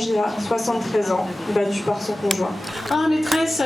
Angela, 73 ans, battue par son conjoint. Ah maîtresse,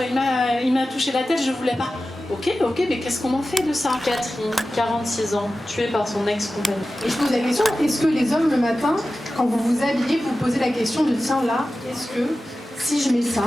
il m'a touché la tête, je voulais pas. Ok, mais qu'est-ce qu'on en fait de ça? Catherine, 46 ans, tuée par son ex-compagnon. Et je pose la question, est-ce que les hommes le matin, quand vous vous habillez, vous posez la question de tiens là, est-ce que si je mets ça,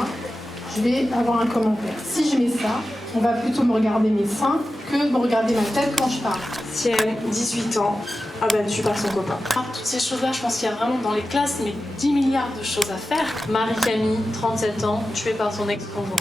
je vais avoir un commentaire. Si je mets ça, on va plutôt me regarder mes seins que me regarder ma tête quand je parle. Ciel, 18 ans, abattue par son copain. Toutes ces choses-là, je pense qu'il y a vraiment dans les classes 10 milliards de choses à faire. Marie-Camille, 37 ans, tuée par son ex-conjoint.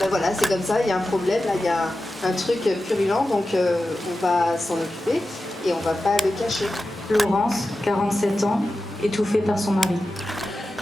Ben voilà, c'est comme ça, il y a un problème, là, il y a un truc purulent, donc on va s'en occuper et on va pas le cacher. Laurence, 47 ans, étouffée par son mari.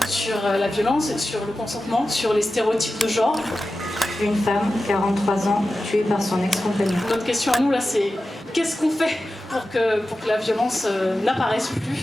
Sur la violence, sur le consentement, sur les stéréotypes de genre. Une femme, 43 ans, tuée par son ex-compagnon. Notre question à nous, là, c'est qu'est-ce qu'on fait pour que la violence n'apparaisse plus?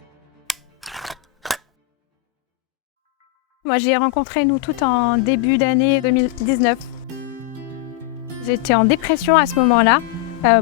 Moi, j'ai rencontré nous toutes en début d'année 2019. J'étais en dépression à ce moment-là,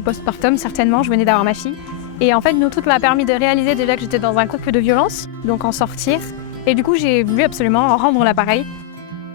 postpartum certainement, je venais d'avoir ma fille. Et en fait, nous toutes m'a permis de réaliser déjà que j'étais dans un couple de violence, donc en sortir. Et du coup, j'ai voulu absolument rendre l'appareil.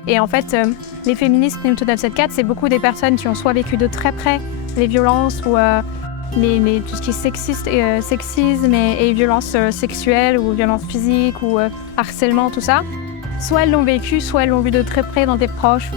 Et en fait, les féministes Nous Toutes 974, c'est beaucoup des personnes qui ont soit vécu de très près les violences ou tout ce qui est sexisme et violences sexuelles ou violences physiques ou harcèlement, tout ça. Soit elles l'ont vécu, soit elles l'ont vu de très près dans des proches.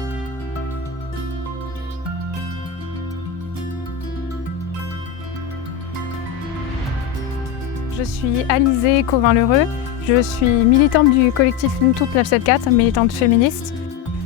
Je suis Alizée Cauvin-Lheureux. Je suis militante du collectif Nous Toutes 974, militante féministe.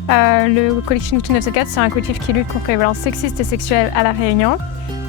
Le collectif Nous Toutes 974, c'est un collectif qui lutte contre les violences sexistes et sexuelles à La Réunion.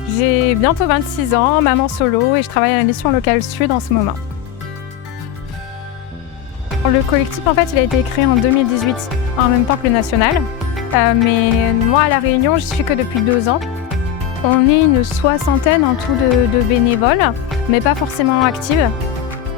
J'ai bientôt 26 ans, maman solo, et je travaille à la mission locale Sud en ce moment. Le collectif, en fait, il a été créé en 2018, en même temps que le national. Mais moi, à La Réunion, je suis que depuis 2 ans. On est une soixantaine en tout de bénévoles, mais pas forcément actives.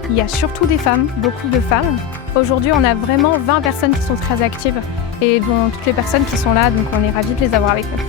Il y a surtout des femmes, beaucoup de femmes. Aujourd'hui, on a vraiment 20 personnes qui sont très actives et dont toutes les personnes qui sont là, donc on est ravis de les avoir avec nous.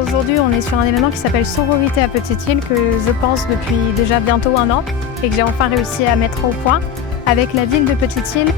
Aujourd'hui, on est sur un événement qui s'appelle Sororité à Petite-Île, que je pense depuis déjà bientôt 1 an et que j'ai enfin réussi à mettre au point avec la ville de Petite-Île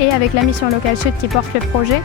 et avec la mission locale Sud qui porte le projet.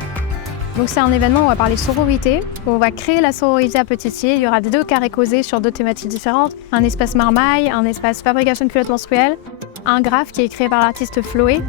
Donc c'est un événement où on va parler sororité, où on va créer la sororité à Petite-Île. Il y aura 2 carrés causés sur 2 thématiques différentes. Un espace marmaille, un espace fabrication de culottes menstruelles, un graphe qui est créé par l'artiste Floé.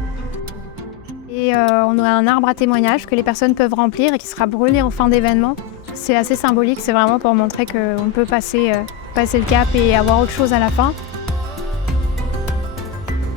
Et on aura un arbre à témoignages que les personnes peuvent remplir et qui sera brûlé en fin d'événement. C'est assez symbolique, c'est vraiment pour montrer qu'on peut passer le cap et avoir autre chose à la fin.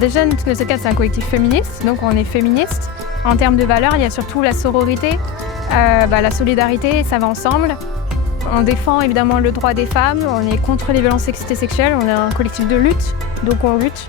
Déjà, Nous Toutes 974, c'est un collectif féministe, donc on est féministe. En termes de valeurs, il y a surtout la sororité, la solidarité, ça va ensemble. On défend évidemment le droit des femmes, on est contre les violences sexistes et sexuelles, on est un collectif de lutte, donc on lutte.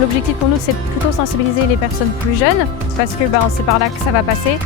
L'objectif pour nous, c'est plutôt sensibiliser les personnes plus jeunes, parce que c'est par là que ça va passer.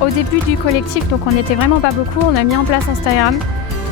Au début du collectif, donc on n'était vraiment pas beaucoup, on a mis en place Instagram.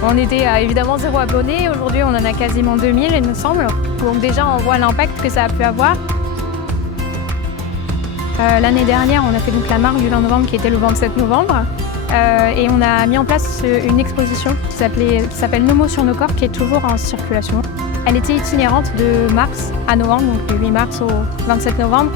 On était à évidemment 0 abonnés, aujourd'hui on en a quasiment 2000 il me semble. Donc déjà on voit l'impact que ça a pu avoir. L'année dernière, on a fait donc la marche du 20 novembre qui était le 27 novembre. Et on a mis en place une exposition qui s'appelle Nos mots sur nos corps, qui est toujours en circulation. Elle était itinérante de mars à novembre, donc du 8 mars au 27 novembre.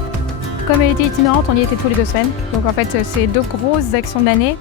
Comme elle était itinérante, on y était tous les 2 semaines. Donc en fait, c'est 2 grosses actions de l'année.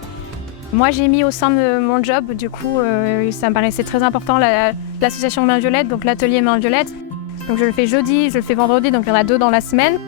Moi, j'ai mis au sein de mon job, du coup, ça me paraissait très important, l'association Main Violette, donc l'atelier Main Violette. Donc je le fais jeudi, je le fais vendredi, donc il y en a 2 dans la semaine.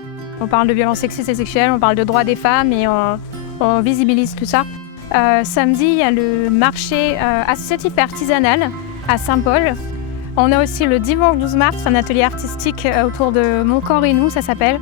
On parle de violences sexistes et sexuelles, on parle de droits des femmes et on visibilise tout ça. Samedi, il y a le marché associatif et artisanal à Saint-Paul. On a aussi le dimanche 12 mars, un atelier artistique autour de Mon corps et nous, ça s'appelle,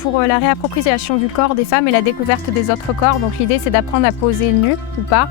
pour la réappropriation du corps des femmes et la découverte des autres corps. Donc l'idée, c'est d'apprendre à poser nu ou pas,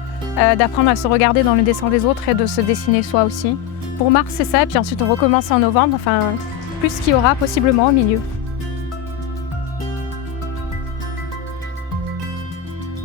d'apprendre à se regarder dans le dessin des autres et de se dessiner soi aussi. Pour mars, c'est ça, puis ensuite on recommence en novembre, enfin, plus ce qu'il y aura possiblement au milieu.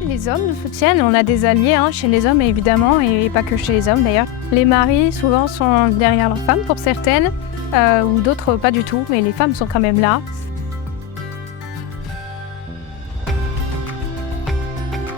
Les hommes nous soutiennent, on a des alliés chez les hommes évidemment, et pas que chez les hommes d'ailleurs. Les maris souvent sont derrière leurs femmes pour certaines, ou d'autres pas du tout, mais les femmes sont quand même là.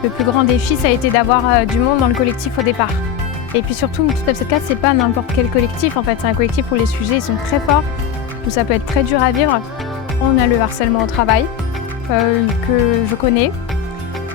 Le plus grand défi, ça a été d'avoir du monde dans le collectif au départ. Et puis surtout, Nous Toutes 974, c'est pas n'importe quel collectif, en fait, c'est un collectif où les sujets ils sont très forts, où ça peut être très dur à vivre. On a le harcèlement au travail, que je connais.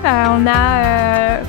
On a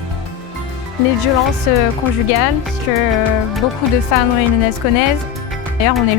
les violences conjugales, que beaucoup de femmes réunionnaises connaissent. D'ailleurs, on est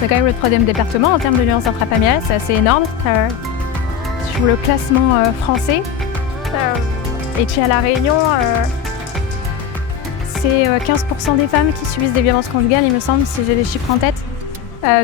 quand même le 3e département en termes de violences intrafamiliales, c'est assez énorme sur le classement français. Et puis à La Réunion, c'est 15% des femmes qui subissent des violences conjugales, il me semble, si j'ai les chiffres en tête.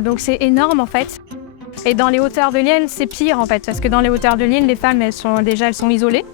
Donc c'est énorme en fait. Et dans les hauteurs de l'île, c'est pire en fait, parce que dans les hauteurs de l'île, les femmes elles sont isolées.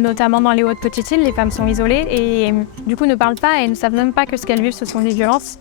Notamment dans les hautes petites îles, les femmes sont isolées et du coup ne parlent pas et ne savent même pas que ce qu'elles vivent, ce sont des violences.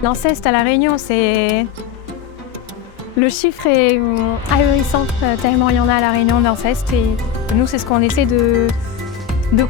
L'inceste à La Réunion, le chiffre est ahurissant, tellement il y en a à La Réunion d'inceste. Et nous, c'est ce qu'on essaie de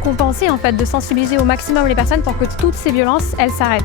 compenser, en fait, de sensibiliser au maximum les personnes pour que toutes ces violences, elles s'arrêtent.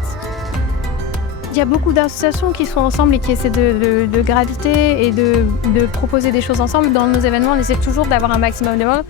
Il y a beaucoup d'associations qui sont ensemble et qui essaient de graviter et de proposer des choses ensemble. Dans nos événements, on essaie toujours d'avoir un maximum de monde.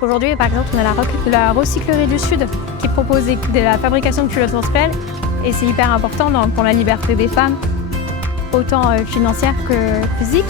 Aujourd'hui, par exemple, on a la Recyclerie du Sud qui propose de la fabrication de culottes menstruelles. Et c'est hyper important pour la liberté des femmes, autant financière que physique.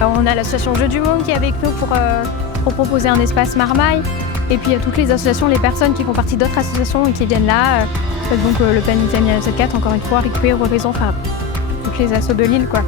Alors, on a l'association Jeux du Monde qui est avec nous pour proposer un espace marmaille. Et puis il y a toutes les associations, les personnes qui font partie d'autres associations et qui viennent là. Donc le Planetarium 74, encore une fois, Récupérer Horizon, enfin toutes les assos de l'île, quoi.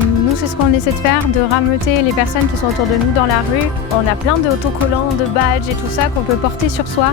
Nous, c'est ce qu'on essaie de faire, de rameuter les personnes qui sont autour de nous dans la rue. On a plein d'autocollants, de badges et tout ça qu'on peut porter sur soi.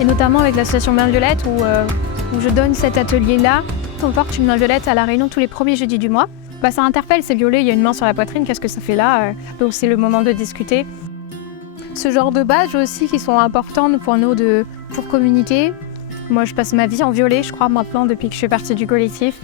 Et notamment avec l'association Main Violette où je donne cet atelier-là. On porte une main violette à La Réunion tous les premiers jeudis du mois. Ça interpelle, c'est violet, il y a une main sur la poitrine, qu'est-ce que ça fait là? Donc c'est le moment de discuter. Ce genre de badges aussi qui sont importantes pour nous pour communiquer. Moi, je passe ma vie en violet, je crois, maintenant, depuis que je fais partie du collectif.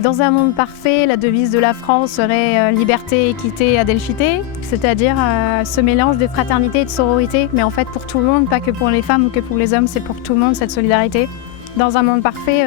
Dans un monde parfait, la devise de la France serait liberté, équité, adelphité, c'est-à-dire ce mélange de fraternité et de sororité, mais en fait pour tout le monde, pas que pour les femmes ou que pour les hommes, c'est pour tout le monde cette solidarité. Dans un monde parfait,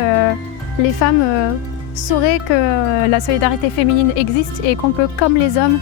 les femmes sauraient que la solidarité féminine existe et qu'on peut, comme les hommes,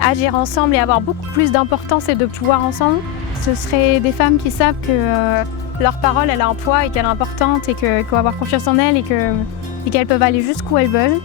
agir ensemble et avoir beaucoup plus d'importance et de pouvoir ensemble. Ce seraient des femmes qui savent que leur parole, elle a un poids et qu'elle est importante et qu'il faut avoir confiance en elles et qu'elles peuvent aller jusqu'où elles veulent.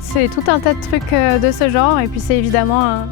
C'est tout un tas de trucs de ce genre et puis c'est évidemment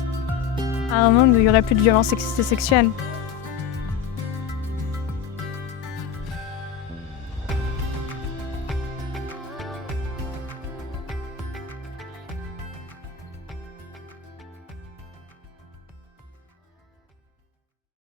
un monde où il n'y aurait plus de violence sexiste et sexuelle.